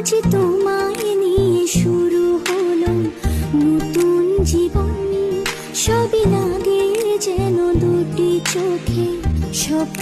আজ তোমায় নিয়ে শুরু হলো নতুন জীবন, সবই লাগে যেন দুটি চোখে স্বপ্ন।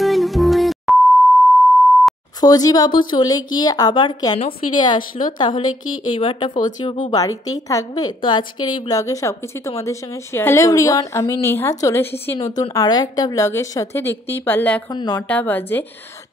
ফৌজিবাবু চলে গিয়ে আবার কেন ফিরে আসলো? তাহলে কি এইবারটা ফৌজিবাবু বাড়িতেই থাকবে? তো আজকের এই ব্লগে সবকিছুই তোমাদের সঙ্গে শেয়ার করব। হ্যালো এভরিওয়ান, আমি নেহা চলে এসেছি নতুন আরও একটা ব্লগের সাথে। দেখতেই পারলে এখন 9টা বাজে।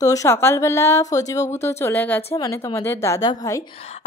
তো সকালবেলা ফৌজিবাবু তো চলে গেছে, মানে তোমাদের দাদা ভাই।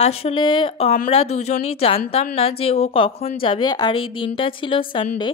আসলে আমরা দুজনই জানতাম না যে ও কখন যাবে, আর এই দিনটা ছিল সানডে।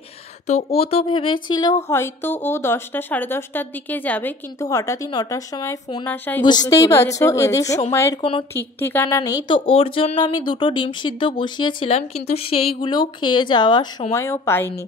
তো ও তো ভেবেছিল হয়তো ও 10টা সাড়ে 10টার দিকে যাবে, কিন্তু হঠাৎই 9টার সময় ফোন আসায়, বুঝতেই পারছো এদের সময়ের কোনো ঠিক ঠিকানা নেই। তো ওর জন্য আমি 2টো ডিম সিদ্ধ বসিয়েছিলাম, কিন্তু সেইগুলোও খেয়ে যাওয়ার সময়ও পাইনি।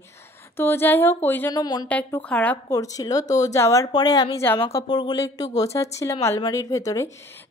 তো যাই হোক, ওই জন্য মনটা একটু খারাপ করছিল। তো যাওয়ার পরে আমি জামা কাপড়গুলো একটু গোছাচ্ছিলাম আলমারির ভেতরে।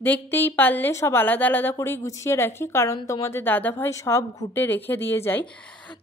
দেখতেই পারলে সব আলাদা আলাদা করেই গুছিয়ে রাখি, কারণ তোমাদের দাদাভাই সব ঘুঁটে রেখে দিয়ে যায়।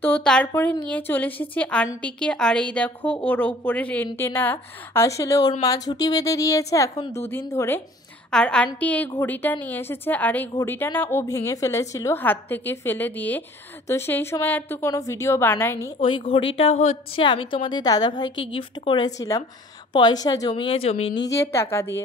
তো তারপরে নিয়ে চলে এসেছি আন্টিকে। আর এই দেখো ওর ওপরের এন্টেনা আসলে ওর মা ঝুঁটি বেঁধে দিয়েছে এখন 2 দিন ধরে। আর আন্টি এই ঘড়িটা নিয়ে এসেছে, আর এই ঘড়িটা না ও ভেঙে ফেলেছিল হাত থেকে ফেলে দিয়ে। তো সেই সময় আর তো কোনো ভিডিও বানায়নি। ওই ঘড়িটা হচ্ছে আমি তোমাদের দাদাভাইকে গিফট করেছিলাম পয়সা জমিয়ে জমিয়ে, নিজের টাকা দিয়ে।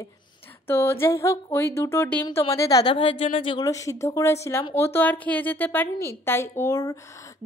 তো যাই হোক, ওই 2টো ডিম তোমাদের দাদাভাইয়ের জন্য যেগুলো সিদ্ধ করেছিলাম, ও তো আর খেয়ে যেতে পারিনি, তাই ওর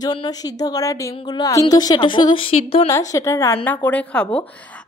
জন্য সিদ্ধ করা ডিমগুলো, কিন্তু সেটা শুধু সিদ্ধ না, সেটা রান্না করে খাবো।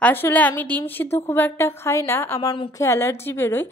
আসলে আমি ডিম সিদ্ধ খুব একটা খাই না, আমার মুখে অ্যালার্জি বেরোয়।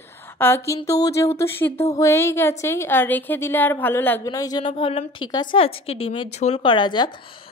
কিন্তু যেহেতু সিদ্ধ হয়েই গেছে আর রেখে দিলে আর ভালো লাগবে না, ওই জন্য ভাবলাম ঠিক আছে আজকে ডিমের ঝোল করা যাক।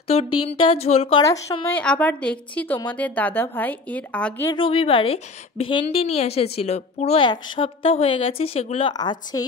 তো ডিমটা ঝোল করার সময় আবার দেখছি তোমাদের দাদা ভাই এর আগের রবিবারে ভেন্ডি নিয়ে এসেছিল। পুরো 1 সপ্তাহ হয়ে গেছে সেগুলো আছেই।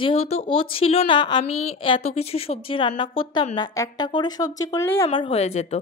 যেহেতু ও ছিল না, আমি এত কিছু সবজি রান্না করতাম না, একটা করে সবজি করলেই আমার হয়ে যেত।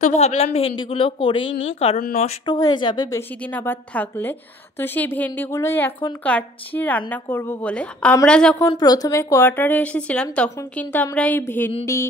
তো ভাবলাম ভেন্ডিগুলো করেই নিই, কারণ নষ্ট হয়ে যাবে বেশি দিন আবার থাকলে। তো সেই ভেন্ডিগুলোই এখন কাটছি রান্না করব বলে। আমরা যখন প্রথমে কোয়ার্টারে এসেছিলাম তখন কিন্তু আমরা এই ভেন্ডি,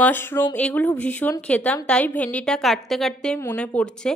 মাশরুম এগুলো ভীষণ খেতাম, তাই ভেন্ডিটা কাটতে কাটতেই মনে পড়ছে।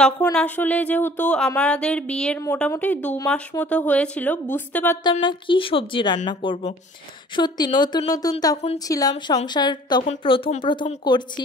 তখন আসলে যেহেতু আমাদের বিয়ের মোটামুটি 2 মাস মতো হয়েছিল, বুঝতে পারতাম না কি সবজি রান্না করব। সত্যি নতুন নতুন তখন ছিলাম, সংসার তখন প্রথম প্রথম করছি,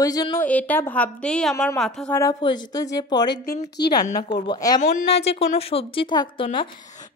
ওই জন্য এটা ভাবতেই আমার মাথা খারাপ হয়ে যেত যে পরের দিন কি রান্না করব। এমন না যে কোনো সবজি থাকতো না,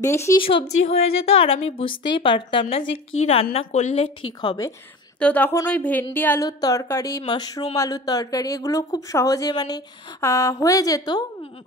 বেশি সবজি হয়ে যেত আর আমি বুঝতেই পারতাম না যে কি রান্না করলে ঠিক হবে। তো তখন ওই ভেন্ডি আলুর তরকারি, মাশরুম আলুর তরকারি এগুলো খুব সহজে মানে হয়ে যেত,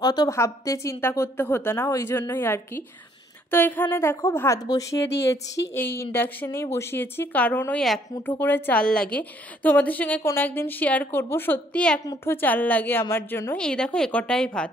অত ভাবতে চিন্তা করতে হতো না, ওই জন্যই আর কি। তো এখানে দেখো ভাত বসিয়ে দিয়েছি, এই ইন্ডাকশানেই বসিয়েছি, কারণ ওই 1 মুঠো করে চাল লাগে। তোমাদের সঙ্গে কোনো একদিন শেয়ার করব, সত্যি 1 মুঠো চাল লাগে আমার জন্য। এই দেখো একটাই ভাত,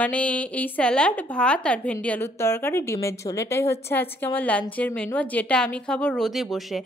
মানে এই স্যালাড, ভাত আর ভেন্ডি আলুর তরকারি, ডিমের ঝোল, এটাই হচ্ছে আজকে আমার লাঞ্চের মেনু, আর যেটা আমি খাবো রোদে বসে।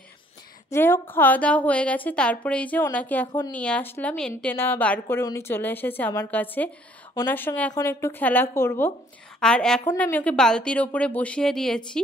যাই হোক, খাওয়া দাওয়া হয়ে গেছে। তারপরে এই যে ওনাকে এখন নিয়ে আসলাম, এন্টেনা বার করে উনি চলে এসেছে আমার কাছে। ওনার সঙ্গে এখন একটু খেলা করব। আর এখন আমি ওকে বালতির ওপরে বসিয়ে দিয়েছি,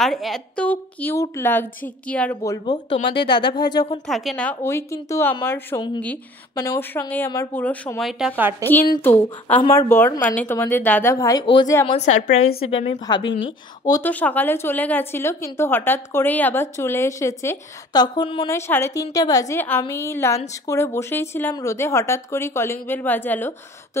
আর এত কিউট লাগছে কি আর বলবো। তোমাদের দাদাভাই যখন থাকে না, ওই কিন্তু আমার সঙ্গী, মানে ওর সঙ্গেই আমার পুরো সময়টা কাটে। কিন্তু আমার বর মানে তোমাদের দাদাভাই, ও যে এমন সারপ্রাইজ দেবে আমি ভাবিনি। ও তো সকালে চলে গেছিলো, কিন্তু হঠাৎ করেই আবার চলে এসেছে। তখন মনে হয় 3:30 বাজে, আমি লাঞ্চ করে বসেই ছিলাম রোদে, হঠাৎ করেই কলিং বেল বাজালো। তো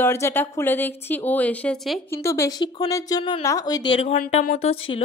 দরজাটা খুলে দেখছি ও এসেছে, কিন্তু বেশিক্ষণের জন্য না, ওই 1.5 ঘন্টা মতো ছিল,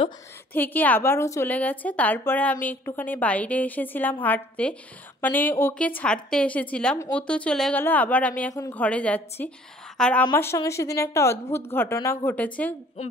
থেকে আবারও চলে গেছে। তারপরে আমি একটুখানি বাইরে এসেছিলাম হাঁটতে, মানে ওকে ছাড়তে এসেছিলাম, ও তো চলে গেল, আবার আমি এখন ঘরে যাচ্ছি। আর আমার সঙ্গে সেদিন একটা অদ্ভুত ঘটনা ঘটেছে।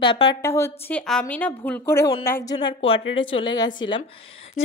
ব্যাপারটা হচ্ছে আমি না ভুল করে অন্য একজনের কোয়ার্টারে চলে গেছিলাম।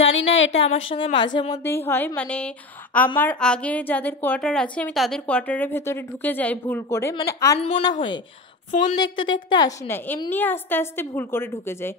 জানি না, এটা আমার সঙ্গে মাঝে মধ্যেই হয়, মানে আমার আগে যাদের কোয়ার্টার আছে আমি তাদের কোয়ার্টারের ভেতরে ঢুকে যাই ভুল করে, মানে আনমনা হয়ে, ফোন দেখতে দেখতে আসি না, এমনি আস্তে আস্তে ভুল করে ঢুকে যাই।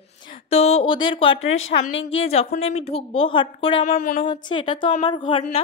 তো ওদের কোয়ার্টারের সামনে গিয়ে যখন আমি ঢুকবো, হট করে আমার মনে হচ্ছে এটা তো আমার ঘর না।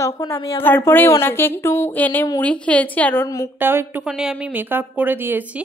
তখন আমি আবার তারপরে ওনাকে একটু এনে মুড়ি খেয়েছি, আর ওর মুখটাও একটুখানি আমি মেকআপ করে দিয়েছি।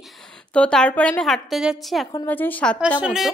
তো তারপরে আমি হাঁটতে যাচ্ছি, এখন বাজে 7টা মতো।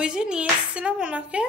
ওই যে নিয়ে এসেছিলাম ওনাকে,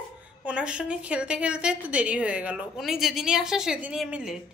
ওনার সঙ্গে খেলতে খেলতে একটু দেরি হয়ে গেল, উনি যেদিনই আসে সেদিনই আমি লেট।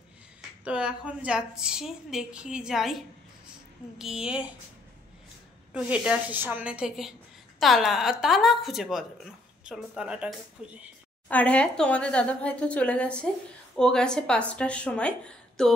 তো এখন যাচ্ছি, দেখি যাই, গিয়ে একটু হেঁটে আসি সামনে থেকে, তালা তালা খুঁজে পাওয়া যাবে না, চলো তালাটাকে খুঁজে। আর হ্যাঁ, তোমাদের দাদাভাই তো চলে গেছে, ও গেছে 5টার সময়। তো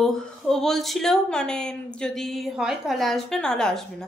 ও বলছিল মানে যদি হয় তাহলে আসবে, নাহলে আসবে না,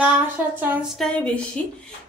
না আসার চান্সটাই বেশি।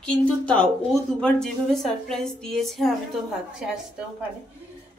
কিন্তু তাও ও দুবার যেভাবে সারপ্রাইজ দিয়েছে আমি তো ভাবছি আসতেও পারে।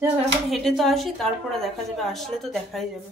যাই এখন হেঁটে তো আসি, তারপরে দেখা যাবে, আসলে তো দেখাই যাবে।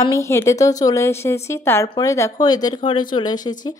আমি হেঁটে তো চলে এসেছি, তারপরে দেখো এদের ঘরে চলে এসেছি।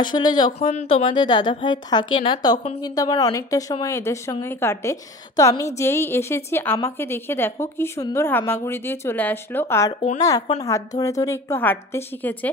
আসলে যখন তোমাদের দাদাভাই থাকে না তখন কিন্তু আমার অনেকটা সময় এদের সঙ্গেই কাটে। তো আমি যেই এসেছি আমাকে দেখে দেখো কি সুন্দর হামাগুড়ি দিয়ে চলে আসলো। আর ও না এখন হাত ধরে ধরে একটু হাঁটতে শিখেছে,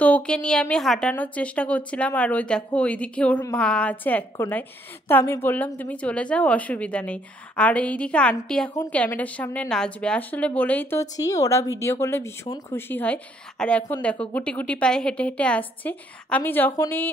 তো ওকে নিয়ে আমি হাঁটানোর চেষ্টা করছিলাম। আর ওই দেখো ওইদিকে ওর মা আছে এক কোনায়, তো আমি বললাম তুমি চলে যাও, অসুবিধা নেই। আর এইদিকে আন্টি এখন ক্যামেরার সামনে নাচবে। আসলে বলেই তোছি ওরা ভিডিও করলে ভীষণ খুশি হয়। আর এখন দেখো গুটি গুটি পায়ে হেঁটে হেঁটে আসছে। আমি যখনই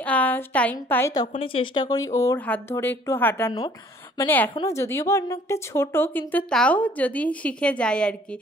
টাইম পাই তখনই চেষ্টা করি ওর হাত ধরে একটু হাঁটানোর, মানে এখনও যদিও বা অনেকটা ছোটো, কিন্তু তাও যদি শিখে যায় আর কি।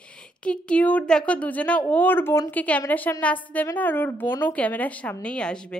কি কিউট দেখো দুজনা, ওর বোনকে ক্যামেরার সামনে আসতে দেবে না আর ওর বোনও ক্যামেরার সামনেই আসবে।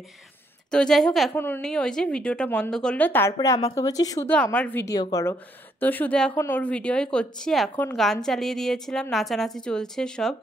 তো যাই হোক এখন উনি ওই যে ভিডিওটা বন্ধ করলো, তারপরে আমাকে বলছি শুধু আমার ভিডিও করো। তো শুধু এখন ওর ভিডিওই করছি। এখন গান চালিয়ে দিয়েছিলাম, নাচানাচি চলছে সব।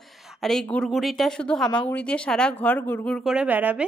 আর এই গুড়গুড়িটা শুধু হামাগুড়ি দিয়ে সারা ঘর গুড়গুড় করে বেড়াবে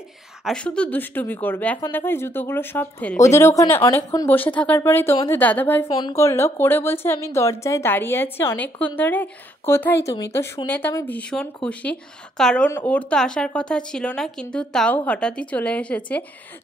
আর শুধু দুষ্টুমি করবে। এখন দেখো এই জুতোগুলো সব ফেলবে। ওদের ওখানে অনেকক্ষণ বসে থাকার পরেই তোমাদের দাদাভাই ফোন করলো, করে বলছে আমি দরজায় দাঁড়িয়ে আছি অনেকক্ষণ ধরে, কোথায় তুমি? তো শুনে তো আমি ভীষণ খুশি, কারণ ওর তো আসার কথা ছিল না, কিন্তু তাও হঠাৎই চলে এসেছে।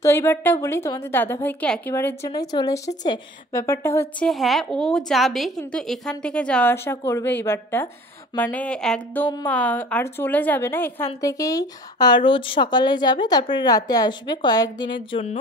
তো এইবারটা বলি তোমাদের দাদাভাইকে একেবারের জন্যই চলে এসেছে। ব্যাপারটা হচ্ছে হ্যাঁ ও যাবে, কিন্তু এখান থেকে যাওয়া আসা করবে এইবারটা, মানে একদম আর চলে যাবে না, এখান থেকেই রোজ সকালে যাবে তারপরে রাতে আসবে কয়েকদিনের জন্য।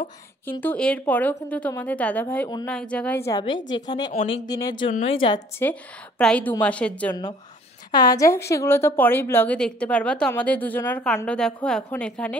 কিন্তু এর পরেও কিন্তু তোমাদের দাদাভাই অন্য এক জায়গায় যাবে, যেখানে অনেক দিনের জন্যই যাচ্ছে, প্রায় 2 মাসের জন্য। যাই হোক সেগুলো তো পরেই ব্লগে দেখতে পারবা। তো আমাদের দুজনের কাণ্ড দেখো, এখন এখানে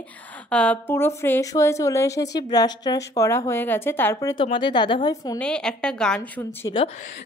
পুরো ফ্রেশ হয়ে চলে এসেছি, ব্রাশ ট্রাশ করা হয়ে গেছে। তারপরে তোমাদের দাদাভাই ফোনে একটা গান শুনছিল,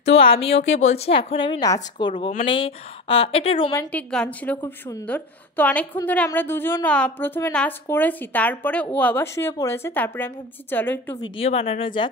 তো আমি ওকে বলছি এখন আমি নাচ করব, মানে এটা রোমান্টিক গান ছিল, খুব সুন্দর। তো অনেকক্ষণ ধরে আমরা দুজন প্রথমে নাচ করেছি, তারপরে ও আবার শুয়ে পড়েছে, তারপরে আমি ভাবছি চলো একটু ভিডিও বানানো যাক,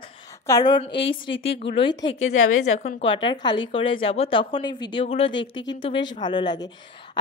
কারণ এই স্মৃতিগুলোই থেকে যাবে। যখন কোয়ার্টার খালি করে যাব তখন এই ভিডিওগুলো দেখতে কিন্তু বেশ ভালো লাগে।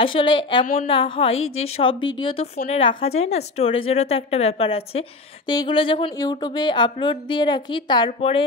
আসলে এমন না হয় যে সব ভিডিও তো ফোনে রাখা যায় না, স্টোরেজেরও তো একটা ব্যাপার আছে। তো এইগুলো যখন ইউটিউবে আপলোড দিয়ে রাখি তারপরে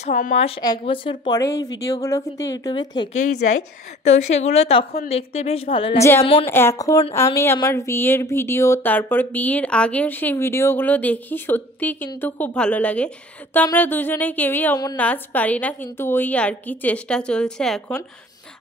6 মাস 1 বছর পরে এই ভিডিওগুলো কিন্তু ইউটিউবে থেকেই যায়, তো সেগুলো তখন দেখতে বেশ ভালো লাগে। যেমন এখন আমি আমার বিয়ের ভিডিও, তারপরে বিয়ের আগের সেই ভিডিওগুলো দেখি, সত্যি কিন্তু খুব ভালো লাগে। তো আমরা দুজনে কেউই এমন নাচ পারি না, কিন্তু ওই আর কি চেষ্টা চলছে এখন।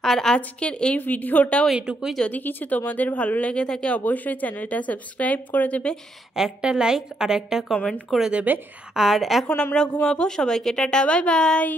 আর আজকের এই ভিডিওটাও এটুকুই। যদি কিছু তোমাদের ভালো লেগে থাকে অবশ্যই চ্যানেলটা সাবস্ক্রাইব করে দেবে, একটা লাইক আর একটা কমেন্ট করে দেবে। আর এখন আমরা ঘুমাবো, সবাইকে টাটা, বাই বাই।